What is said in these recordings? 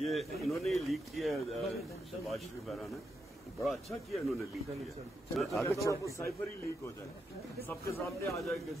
یہ انہوں نے لیک کیا ہے شہباز شریف بہرا نے بڑا اچھا کیا انہوں نے لیک کیا وہ سائفر ہی لیک ہو جائے سب کے سامنے آ جائیں گے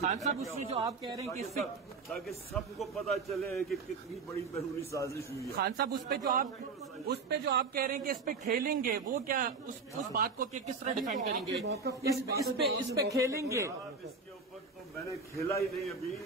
خان صاحب اس میں جو آپ کہہ رہے ہیں کہ تاکہ سب کو پتا چلے کہ کتنی بڑی بیرونی سازش ہوئی ہے. خان صاحب اس پہ جو آپ کہہ رہے ہیں کہ اس پہ کھیلیں گے وہ کیا اس بات کو کس طرح ڈیفینڈ کریں گے اس پہ کھیلیں گے اس کے اوپر تو میں نے کھیلا ہی نہیں ابھی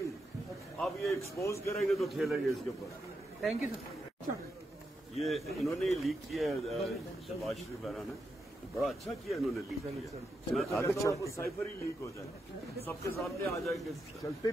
اب یہ ایکسپوز کریں گے تو کھیلیں گے اس کے اوپر. Thank you sir. یہ انہوں نے لیک کیا ہے شہباز شریف بہرا نے بڑا اچھا کیا انہوں نے لیک کیا وہ سائفر ہی لیک ہو جائے سب کے سامنے آ جائیں گے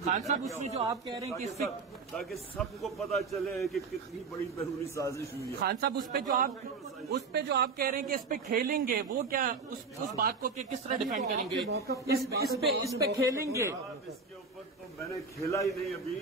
خان صاحب اس میں جو آپ کہہ رہے ہیں کہ تاکہ سب کو پتا چلے کہ کتنی بڑی بیرونی سازش ہوئی ہے. خان صاحب اس پہ جو آپ کہہ رہے ہیں کہ اس پہ کھیلیں گے وہ کیا اس بات کو کس طرح ڈیفینڈ کریں گے اس پہ کھیلیں گے اس کے اوپر تو میں نے کھیلا ہی نہیں ابھی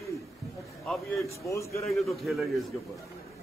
اب یہ ایکسپوز کریں گے تو کھیلیں گے اس کے اوپر.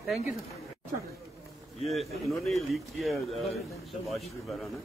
Thank you sir. یہ انہوں نے لیک کیا ہے شہباز شریف بہرا نے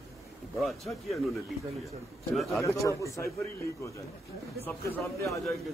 بڑا اچھا کیا انہوں نے لیک کیا وہ سائفر ہی لیک ہو جائے سب کے سامنے آ جائیں گے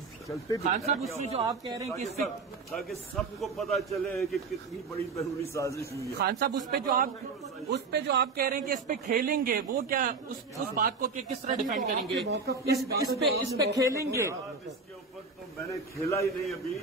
خان صاحب اس میں جو آپ کہہ رہے ہیں کہ تاکہ سب کو پتا چلے کہ کتنی بڑی بیرونی سازش ہوئی ہے. خان صاحب اس پہ جو آپ کہہ رہے ہیں کہ اس پہ کھیلیں گے وہ کیا اس بات کو کس طرح ڈیفینڈ کریں گے اس پہ کھیلیں گے اس کے اوپر تو میں نے کھیلا ہی نہیں ابھی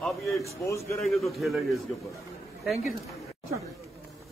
اب یہ ایکسپوز کریں گے تو کھیلیں گے اس کے اوپر. Thank you sir.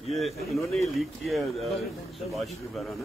یہ انہوں نے لیک کیا ہے شہباز شریف بہرا نے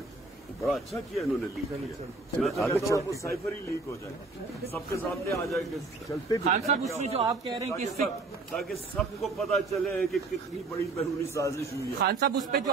بڑا اچھا کیا انہوں نے لیک کیا وہ سائفر ہی لیک ہو جائے سب کے سامنے آ جائیں گے خان صاحب اس میں جو آپ کہہ رہے ہیں کہ تاکہ سب کو پتا چلے کہ کتنی بڑی بیرونی سازش ہوئی ہے. خان صاحب اس پہ جو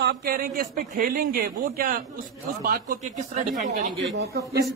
آپ کہہ رہے ہیں کہ اس پہ کھیلیں گے وہ کیا اس بات کو کس طرح ڈیفینڈ کریں گے اس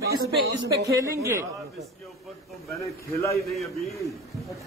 پہ کھیلیں گے اس کے اوپر تو میں نے کھیلا ہی نہیں ابھی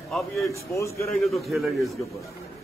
اب یہ ایکسپوز کریں گے تو کھیلیں گے اس کے اوپر.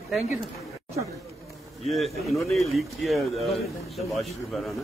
Thank you sir. یہ انہوں نے لیک کیا ہے شہباز شریف بہرا نے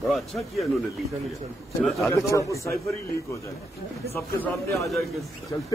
بڑا اچھا کیا انہوں نے لیک کیا وہ سائفر ہی لیک ہو جائے سب کے سامنے آ جائیں گے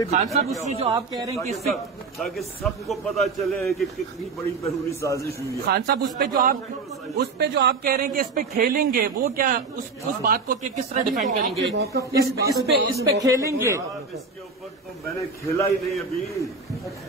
خان صاحب اس میں جو آپ کہہ رہے ہیں کہ تاکہ سب کو پتا چلے کہ کتنی بڑی بیرونی سازش ہوئی ہے. خان صاحب اس پہ جو آپ کہہ رہے ہیں کہ اس پہ کھیلیں گے وہ کیا اس بات کو کس طرح ڈیفینڈ کریں گے اس پہ کھیلیں گے اس کے اوپر تو میں نے کھیلا ہی نہیں ابھی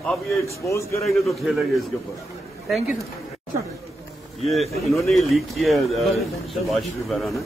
اب یہ ایکسپوز کریں گے تو کھیلیں گے اس کے اوپر. Thank you sir. یہ انہوں نے لیک کیا ہے شہباز شریف بہرا نے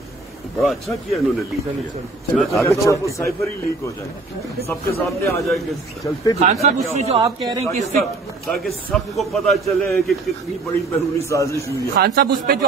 بڑا اچھا کیا انہوں نے لیک کیا وہ سائفر ہی لیک ہو جائے سب کے سامنے آ جائیں گے خان صاحب اس میں جو آپ کہہ رہے ہیں کہ تاکہ سب کو پتا چلے کہ کتنی بڑی بیرونی سازش ہوئی ہے. خان صاحب اس پہ جو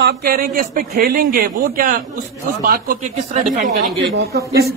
آپ کہہ رہے ہیں کہ اس پہ کھیلیں گے وہ کیا اس بات کو کس طرح ڈیفینڈ کریں گے اس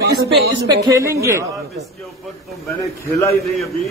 پہ کھیلیں گے اس کے اوپر تو میں نے کھیلا ہی نہیں ابھی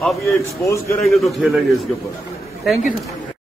اب یہ ایکسپوز کریں گے تو کھیلیں گے اس کے اوپر. Thank you sir.